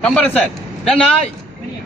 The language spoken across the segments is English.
compressor. Then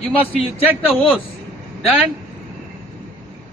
you must check the hose. Then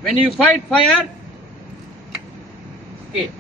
when you fight fire, okay,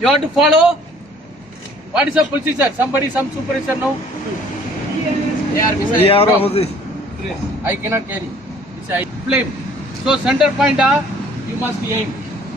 you have to follow. What is the procedure? Some supervisor know? I cannot carry. It's a flame. So center point, you must aim.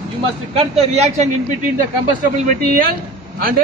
You must cut the reaction in between the combustible material and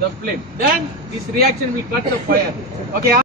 the flame. Then this reaction will cut the fire. Okay?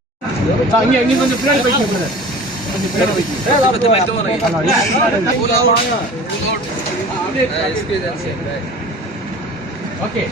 Okay.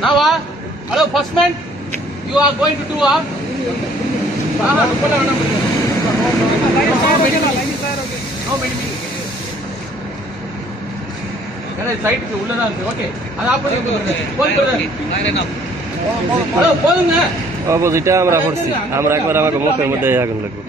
Now, hello, first man, you are going to do side okay. Hello, অপোজিটে আমরা করছি আমরা একবার আমাকে মুখের মধ্যে আগুন লাগবে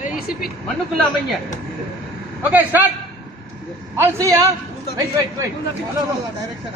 Okay, start. All see, wait. Hello, direction,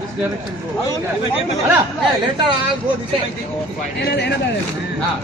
This direction go. Hello, later I'll go this side.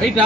Wait,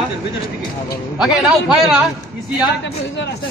Okay, now fire, you see,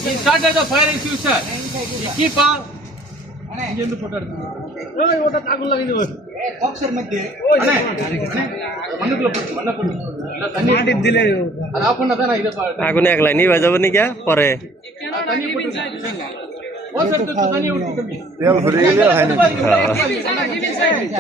he started the fire extinguisher. You keep আগুন একলাই নিয়ে যাবো নি কে পরে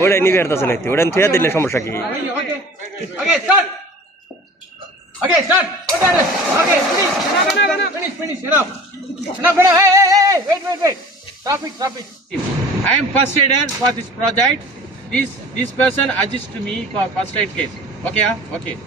ওটাই নিবে আসতেছে নাকি ওটা থুয়া দিলে সমস্যা কি Okay, start. Okay, finish. Enough. Hey, wait. Traffic. I am first aider for this project. This person assist to me for first aid case. Okay, Okay.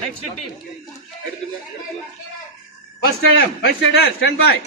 Next team. First aider, stand by.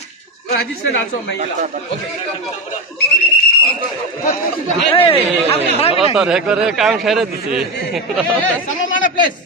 Your assistant also, Mahila. Okay. কাম সেরে দিছে Samamana place.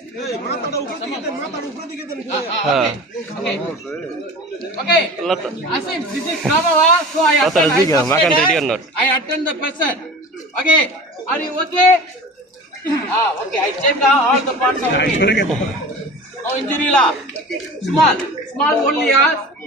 Okay. Asim, this is Kamawa, so I attend the person. Okay, are you okay? Okay, I check all the parts of it. No injury la. Small only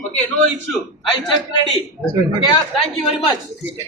Okay, no issue. I check ready. Okay, thank you very much. Check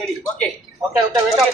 ready. Okay,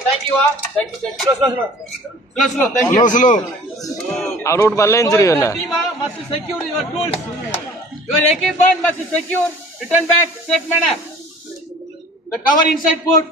thank you. Thank you. Slow. Thank you. Slow. Road balle injury na. Team must secure your tools. Your equipment must secure. Return back safe manner. The cover inside put.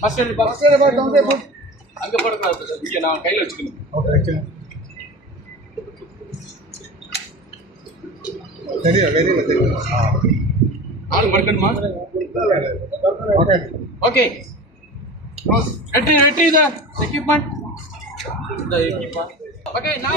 First aid box. அங்க போடக்கூடாது இங்க நான் கையில வச்சுக்கணும் ஆளு மறக்கணுமா okay retrieve the equipment okay now